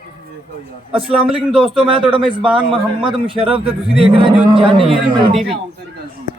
अस्सलाम वालेकुम दोस्तों, मैं थोड़ा मेज़बान मोहम्मद मुशर्रफ ते तुसी देख रहे हो जो जानी एनिमल टीवी।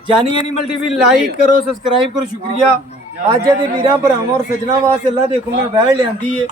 जानी एनिमल टीवी लाइक करो, सब्सक्राइब करो, शुक्रिया। अज दे वीरां भरावां और सजना वास्ते अल्लाह दे हुक्म नाल वैड़ लियांदी है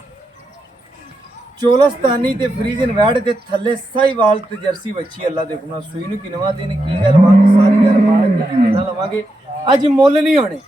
चोलस्तानी ते फ्रीजन वैड़ ते थल्ले साहिवाल ते जर्सी बच्ची। अल्लाह दे हुक्म नाल सूई नूं किनवा दिन की गल बात सारी गल मालक दी डिटेलां लवांगे। अज मुੱਲ नहीं होने,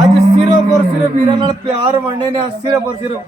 अज सिर्फ और सिर्फ वीरां नाल प्यार वंडने ने। सिर्फ और सिर्फ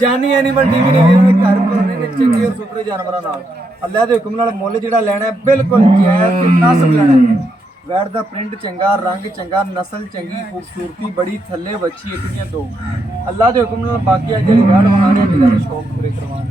जानी एनिमल टीवी ने वीरां दे घर भरने ने चंगे और सुथरे जानवरां नाल। अल्लाह दे हुक्म नाल मुੱਲ जिहड़ा लैना है बिल्कुल जायज़ ते नासब लैना है। वैड़ दा प्रिंट चंगा, रंग चंगा, नस्ल चंगी, खूबसूरती बड़ी, थल्ले बच्ची एक दियां दो। अल्लाह दे हुक्म नाल बाकी अज जिहड़ी वैड़ वहाने वीरां दे शौक पूरे करवाने।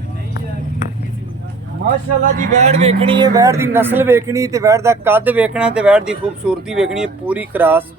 माशाअल्लाह जी वैड़ वेखनी है, वैड़ दी नस्ल वेखनी ते वैड़ दा कद वेखना ते वैड़ दी खूबसूरती वेखनी है। पूरी क्रास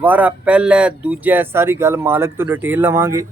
वारा पहला दूजा सारी गल मालक तो डिटेल लवांगे।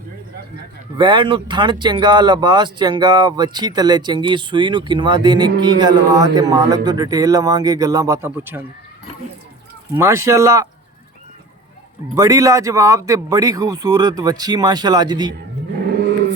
वैड़ नूं थण चंगा, लिबास चंगा, वच्छी तले चंगी, सूई नूं किनवा देने की गल बात है मालक तो डिटेल लवांगे, गल्लां बातां पुछांगे। माशाअल्लाह बड़ी लाजवाब ते बड़ी खूबसूरत वच्छी माशाअल्लाह अज दी।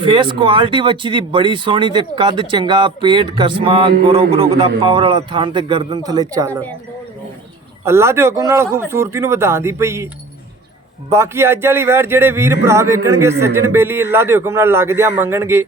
फेस क्वालिटी वच्छी दी बड़ी सोहनी ते कद चंगा, पेट कसमा, गुरुग दा पावर वाला थण ते गर्दन थले चालण। अल्लाह दे हुक्म नाल खूबसूरती नूं वधांदी पई है। बाकी अज वाली वैड़ जेड़े वीर भरा वेखणगे सज्जन बेली अल्लाह दे हुक्म नाल लगदियां मंगणगे।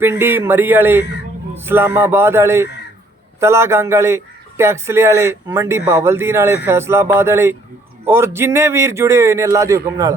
पिंडी मरी वाले, इस्लामाबाद वाले, तलागंग वाले, टैक्सले वाले, मंडी बावलदीन वाले, फैसलाबाद वाले और जिन्ने वीर जुड़े हुए ने अल्लाह दे हुक्म नाल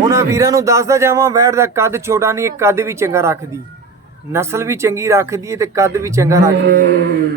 उन्हां वीरां नूं दसदा जावां वैड़ दा कद छोटा नहीं है, कद भी चंगा रखदी, नस्ल भी चंगी रखदी है ते कद भी चंगा रखदी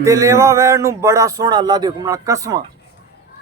ते लेवा वैड़ नूं बड़ा सोहना अल्लाह दे हुक्म नाल कसमा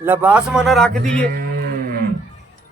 लिबास मना रखदी है।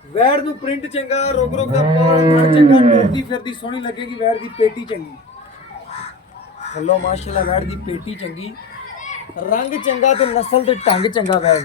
वैड़ नूं प्रिंट चंगा, रोग दा पाल चंगा, टुरदी फिरदी सोहनी लगेगी। वैड़ दी पेटी चंगी, थल्लों माशाअल्लाह वैड़ दी पेटी चंगी, रंग चंगा ते नस्ल ते ढंग चंगा वैड़।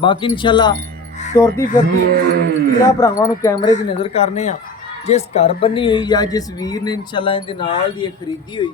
बाकी इंशाअल्लाह टुरदी फिरदी वीरां भरावां नूं कैमरे दी नज़र करने आ। जिस घर बन्नी हुई या जिस वीर ने इंशाअल्लाह इहदे नाल दी खरीदी हुई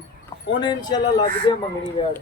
उन्हें इंशाअल्लाह लग गया मंगनी वैड़।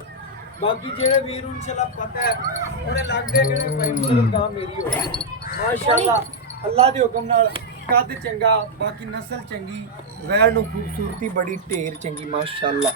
बाकी जेड़े वीर नूं इंशाअल्लाह पता है उन्हें लग गया कि भाई चलो गां मेरी हो माशाअल्लाह अल्लाह दे हुक्म नाल कद चंगा, बाकी नस्ल चंगी, वैड़ नूं खूबसूरती बड़ी, ढेर चंगी माशाअल्लाह।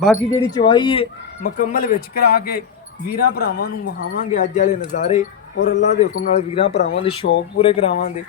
बाकी जिहड़ी चवाई है मुकम्मल विच करा के वीरां भरावां नूं वहावांगे अज वाले नज़ारे और अल्लाह दे हुक्म नाल वीरां भरावां दे शौक पूरे करावांगे।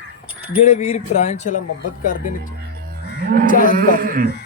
जिहड़े वीर भरा इंशाअल्लाह मुहब्बत करदे ने चाहत करदे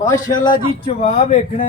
माशाअल्लाह जी। चवा वेखना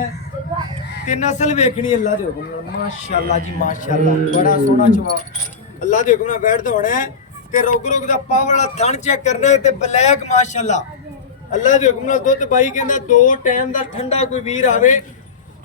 ते नस्ल वेखनी अल्लाह दे हुक्म नाल माशाअल्लाह जी माशाअल्लाह बड़ा सोहना चवा अल्लाह दे हुक्म नाल बैठ दे होना है ते रोग दा पावर वाला थण चेक करना है ते ब्लैक माशाअल्लाह अल्लाह दे हुक्म नाल दुध बाई कहंदा दो टाइम दा ठंडा कोई वीर आवे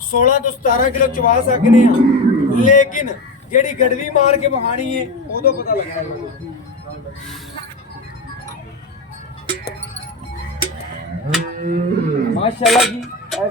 16 तो 17 किलो चवा सकने आ, लेकिन जेड़ी गड़वी मार के बहानी है उदों पता लगदा माशाअल्लाह जी।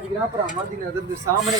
वीरां भरावां दी नज़र दे सामने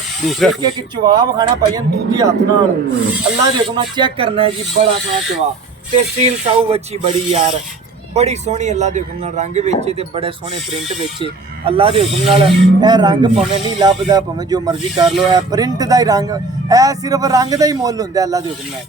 एक चवा खाना पाई दूजी हथ नाल अल्लाह दे हुक्म नाल चेक करना है जी। बड़ा सोहना चवा ते सील साऊ बच्ची बड़ी यार बड़ी सोहनी अल्लाह दे हुक्म नाल रंग बेचे ते बड़े सोहने प्रिंट बेचे अल्लाह दे हुक्म नाल। ए रंग भावें नहीं लभदा भावें जो मर्जी कर लो, ए प्रिंट दा ही रंग, ए सिर्फ रंग दा ही मुੱਲ हुंदा अल्लाह दे हुक्म नाल।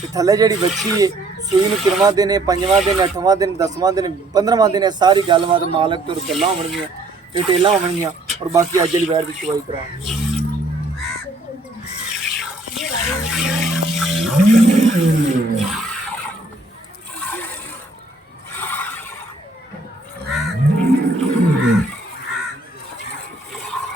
ते थल्ले जेहड़ी बच्ची है सूई नूं किनवा दिन, 5वां दिन, 8वां दिन, 10वां दिन, 15वां दिन सारी गलबात मालक तो गल्लां होणगियां, डिटेलां होणगियां और बाकी अज वाली वैड़ दी चवाई करांगे।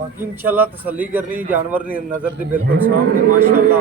बाकी इंशाल्लाह तसल्ली करनी, जानवर ने नज़र के बिल्कुल सामने माशाल्लाह।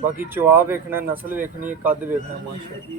बाकी चवा वेखना, नस्ल वेखनी, कद वेखना माशाल्लाह।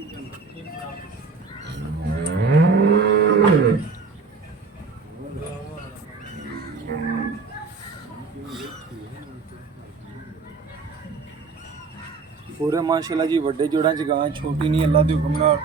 पूरे माशाल्लाह जी वड्डे जोड़ां च गां, छोटी नहीं, अल्लाह के हुक्म नाल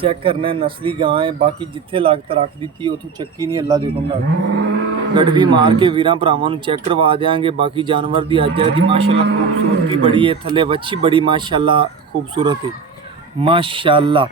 चेक करना है, नस्ली गां है। बाकी जिथे लागत रख दी उतों चक्की नहीं, अल्लाह के हुक्म नाल गड़वी मार के वीरां भरावां नूं चेक करवा देंगे। बाकी जानवर की अज की माशाल्लाह खूबसूरती बड़ी है, थले वच्छी बड़ी माशाल्लाह खूबसूरत है माशाल्लाह।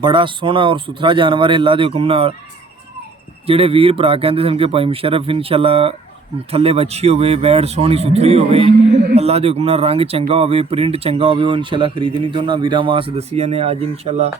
बड़ा सोहना और सुथरा जानवर है अल्लाह के हुक्म नाल। जेड़े वीर भरा कहते सन कि भाई मुशर्रफ इंशाल्लाह थले वच्छी होवे, वैड़ सोहनी सुथरी होवे, अल्लाह के हुक्म नाल रंग चंगा होवे, प्रिंट चंगा होवे, वो इंशाल्लाह खरीदनी। तो उन्होंने वीरां वास दसी ने अज इंशाल्लाह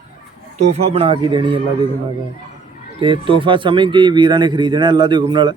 तोहफा बना के देनी अल्लाह के हुक्म नाल। तो तोहफा समझ के वीरां ने खरीदना अल्लाह के हुक्म नाल।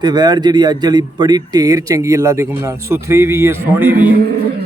ते वैड़ जी अज वाली बड़ी ढेर चंगी अल्लाह के हुक्म नाल, सुथरी भी है, सोहनी भी है।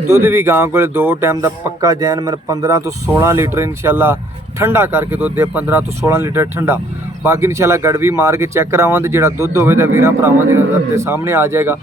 दुध भी गां को 2 टाइम का पक्का जैन मेरे 15 तो 16 लीटर इंशाल्लाह ठंडा करके दुध दे, 15 तो 16 लीटर ठंडा। बाकी इंशाल्लाह गड़वी मार के चेक करावां तो जो दुध होवे तो वीरां भरावां दी नज़र के सामने आ जाएगा।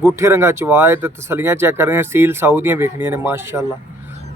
गुठे रंगा चवाए तो तसलियां चेक करनियां, सील साऊ दियां वेखनियां ने माशाल्लाह।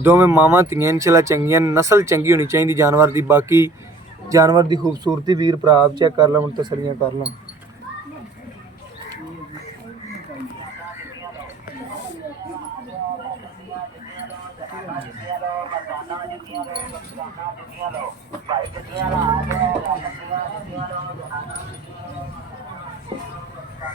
दोवें मावां धीआं इंशाल्लाह चंगियां, नस्ल चंगी होनी चाहिए जानवर की। बाकी जानवर की खूबसूरती वीर भरा आप चेक कर लवन, तसलियां कर लवन।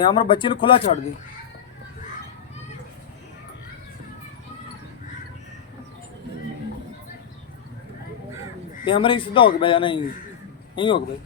अमर बच्चे खुला छड़ दी। अमर सीधा होके बह जाना, नहीं होके भाई।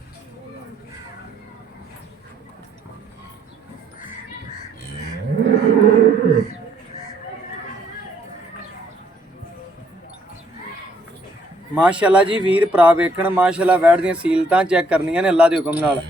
माशाल्लाह जी वीर भरा वेखण माशाल्लाह वैड़ दी सीलतां चेक करनियां ने अल्लाह के हुक्म नाल।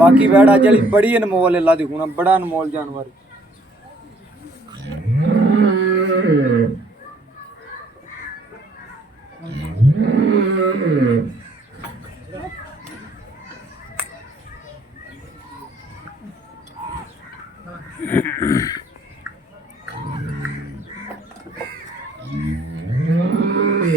बाकी वैड़ अज वाली बड़ी अनमोल अल्लाह के हुक्म नाल, बड़ा अनमोल जानवर।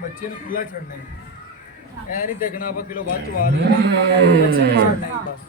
बच्चे ने खुला छड़ना है, ऐ नहीं देखना आप किलो बाद चवा लिया बच्चे मारना है बस।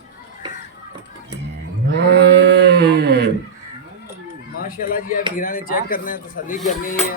माशाल्लाह जी वीरा ने चेक करना है, तसल्ली करनी है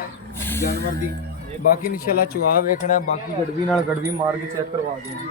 जानवर दी। बाकी इंशाल्लाह चवा वेखना है, बाकी गड़वी नाल गड़वी मार के चेक करवा देंगे।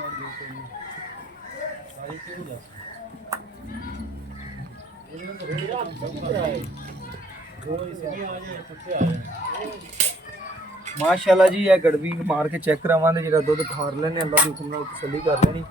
माशाल्लाह जी यह गड़वी मार के चेक करावांगे, जो दुध खार लेने अल्लाह के हुक्म नाल तसल्ली कर लेनी।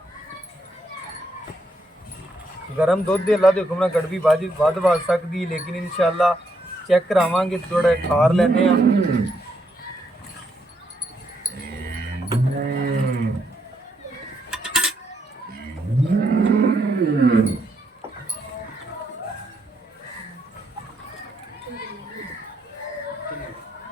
गरम दुध दे अल्लाह के हुक्म नाल गड़वी वध सकती, लेकिन इंशाल्लाह चेक करावांगे, थोड़ा खार लेने।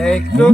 एक तो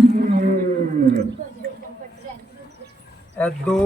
दो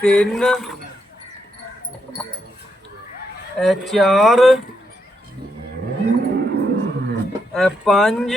तीन चार 5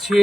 6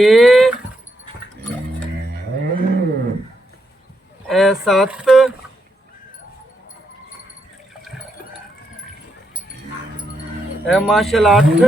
7 माशाल्लाह 8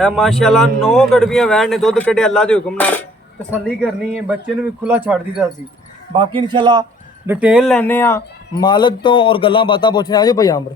ਇਹ ਮਾਸ਼ਾਅੱਲਾ 9 ਗੜਵੀਆਂ ਵੈੜ ਨੇ ਦੁੱਧ ਕੱਢਿਆ ਅੱਲਾ ਦੇ ਹੁਕਮ ਨਾਲ। ਤਸੱਲੀ ਕਰਨੀ ਹੈ, ਬੱਚੇ ਨੂੰ ਵੀ ਖੁੱਲਾ ਛੱਡ ਦਿੱਤਾ ਸੀ। ਬਾਕੀ ਇਨਸ਼ਾਅੱਲਾ ਡਿਟੇਲ ਲੈਣੇ ਆ ਮਾਲਕ ਤੋਂ ਔਰ ਗੱਲਾਂ ਬਾਤਾਂ ਪੁੱਛਣੇ। ਆਜੋ ਭਾਈ ਆਮਰ।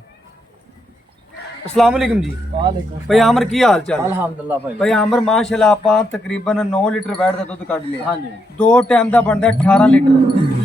अस्सलाम वालेकुम जी। वालेकुम भाई आमर की हाल चाल? अल्हम्दुलिल्लाह भाई। भाई आमर माशाल्लाह ਆਪਾਂ ਤਕਰੀਬਨ 9 ਲੀਟਰ ਵੈੜ ਦਾ ਦੁੱਧ ਕੱਢ ਲਿਆ। ਹਾਂਜੀ। 2 ਟਾਈਮ ਦਾ ਬਣਦਾ 18 ਲੀਟਰ।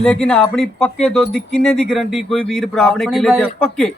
ਲੇਕਿਨ ਆਪਣੀ ਪੱਕੇ ਦੁੱਧ ਦੀ ਕਿੰਨੇ ਦੀ ਗਾਰੰਟੀ? ਕੋਈ ਵੀਰ ਭਰਾ ਆਪਣੇ ਕਿਲੇ ਤੇ ਪੱਕੇ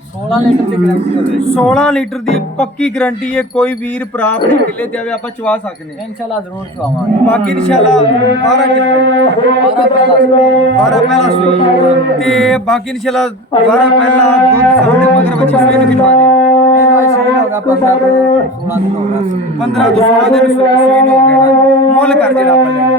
16 ਲੀਟਰ ਦੀ ਗਾਰੰਟੀ ਹੋਵੇ। 16 ਲੀਟਰ ਦੀ ਪੱਕੀ ਗਾਰੰਟੀ ਹੈ। ਕੋਈ ਵੀਰ ਭਰਾ ਆਪਣੇ ਕਿਲੇ ਤੇ ਆਵੇ ਆਪਾਂ ਚਵਾ ਸਕਦੇ ਹਾਂ इंशाल्लाह जरूर चवावांगे। ਬਾਕੀ ਇਨਸ਼ਾਅੱਲਾ 12 ਕਿਲੋ 12 ਪਹਿਲਾ ਸੂਈ ਤੇ ਬਾਕੀ ਇਨਸ਼ਾਅੱਲਾ 12 ਪਹਿਲਾ ਦੁੱਧ ਸਾਹਮਣੇ ਮਗਰ ਬੱਚੀ ਸੂਈ ਨੂੰ ਕਿਲਵਾ ਦੇ। होगा 15 ਤੋਂ 16 दिन होगा। 15 ਤੋਂ 16 ਦਿਨ ਸੂਈ ਨੂੰ ਹੋ ਗਿਆ। ਮੁੱਲ ਕਰ ਜਿਹੜਾ ਆਪਾਂ ਲੈਣਾ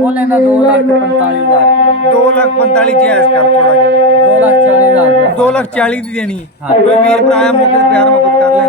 वो लेना 2,45,000। 2,45,000 ਜਾਇਜ਼ ਕਰ ਥੋੜਾ ਜਿਹਾ। 2,40,000। 2,40,000 ਦੀ ਦੇਣੀ ਹੈ। ਕੋਈ ਵੀਰ ਭਰਾ ਆ ਮੌਕੇ ਤੇ ਪਿਆਰ ਮੁਹੱਬਤ ਕਰ ਲੈ।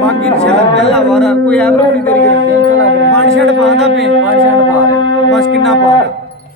ਬਾਕੀ ਇਨਸ਼ਾਅੱਲਾ ਪਹਿਲਾ ਵਾਰਾ ਕੋਈ ਐਵਰੇਜ ਨਹੀਂ ਤੇਰੀ ਗਾਰੰਟੀ। इंशाल्लाह ਪਾਣੀ ਛੱਡ ਪਾਉਂਦਾ ਪਏ 5 ਪਾ ਰਹੇ। ਬਸ ਕਿੰਨਾ ਪਾਉਂਦਾ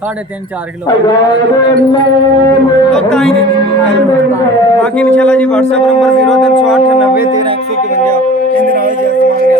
3.5-4 ਕਿਲੋ। तो ਤਾਂ ਹੀ ਨਹੀਂ ਦਿੱਤੀ। ਬਾਕੀ ਇਨਸ਼ਾਅੱਲਾ ਜੀ WhatsApp ਨੰਬਰ 0308 90 13 151 ਇਹਦੇ ਨਾਲ ਹੀ ਜੈਸ ਮੰਗਦੇ